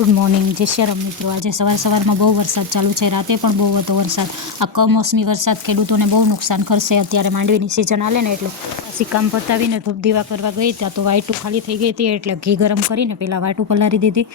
Good morning, જય શ્રી રામ મિત્રો। આજે સવારમાં બહુ વરસાદ ચાલુ છે, રાતે પણ બહુ હતો વરસાદ। આ કમોસમી વરસાદ ખેડૂતોને બહુ નુકસાન કરશે। અત્યારે માંડવીની સિઝન હાલે ને એટલે પછી કામ પતાવીને ધૂપ દીવા કરવા ગઈ ત્યાં તો વાટું ખાલી થઈ ગઈ હતી, એટલે ઘી ગરમ કરીને પહેલાં વાટું પલાળી દીધી।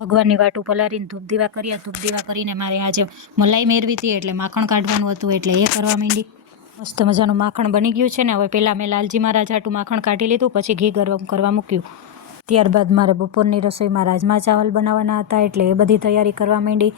ભગવાનની વાટું પલાળીને ધૂપ દીવા કર્યા। ધૂપ દીવા કરીને મારે આજે મલાઈ મેળવી હતી, એટલે માખણ કાઢવાનું હતું, એટલે એ કરવા માંડી। મસ્ત મજાનું માખણ બની ગયું છે ને। હવે પહેલાં મેં લાલજી મહારાજ હાટું માખણ કાઢી લીધું, પછી ઘી ગરમ કરવા મૂક્યું। ત્યારબાદ મારે બપોરની રસોઈમાં રાજમા ચાવલ બનાવવાના હતા, એટલે એ બધી તૈયારી કરવા માંડી।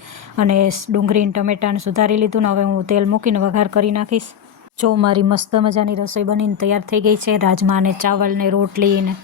અને ડુંગળી ટમેટાને સુધારી લીધું ને હવે હું તેલ મૂકીને વઘાર કરી નાખીશ। જો મારી મસ્ત મજાની રસોઈ બનીને તૈયાર થઈ ગઈ છે। રાજમા ને ચાવલ ને રોટલી ને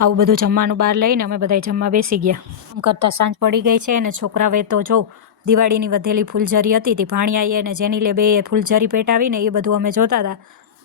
આવું બધું જમવાનું બહાર લઈને અમે બધા જમવા બેસી ગયા। આમ કરતાં સાંજ પડી ગઈ છે અને છોકરાઓએ તો જો દિવાળીની વધેલી ફૂલઝરી હતી તે ભાણિયાએ અને જેનીલે બે ફૂલઝરી પેટાવીને એ બધું અમે જોતા હતા।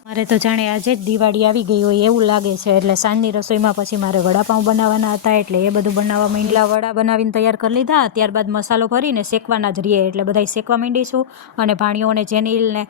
મારે તો જાણે આજે જ દિવાળી આવી ગઈ હોય એવું લાગે છે। એટલે સાંજની રસોઈમાં પછી મારે વડાપાઉં બનાવવાના હતા, એટલે એ બધું બનાવવા માંડ્યા। વડા બનાવીને તૈયાર કરી લીધા, ત્યારબાદ મસાલો ભરીને શેકવાના જ રહીએ, એટલે બધાય શેકવા માંડીશું। અને ભાણીઓ અને જેનીલને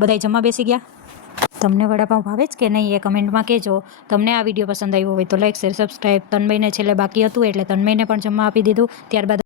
બધાય જમવા બેસી ગયા। તમને વડાપાઉં ભાવે જ કે નહીં એ કમેન્ટમાં કહેજો। તમને આ વિડીયો પસંદ આવ્યો હોય તો લાઈક, શેર, સબસ્ક્રાઈબ। તન્મયને છેલ્લે બાકી હતું એટલે તન્મયને પણ જમવા આપી દીધું। ત્યારબાદ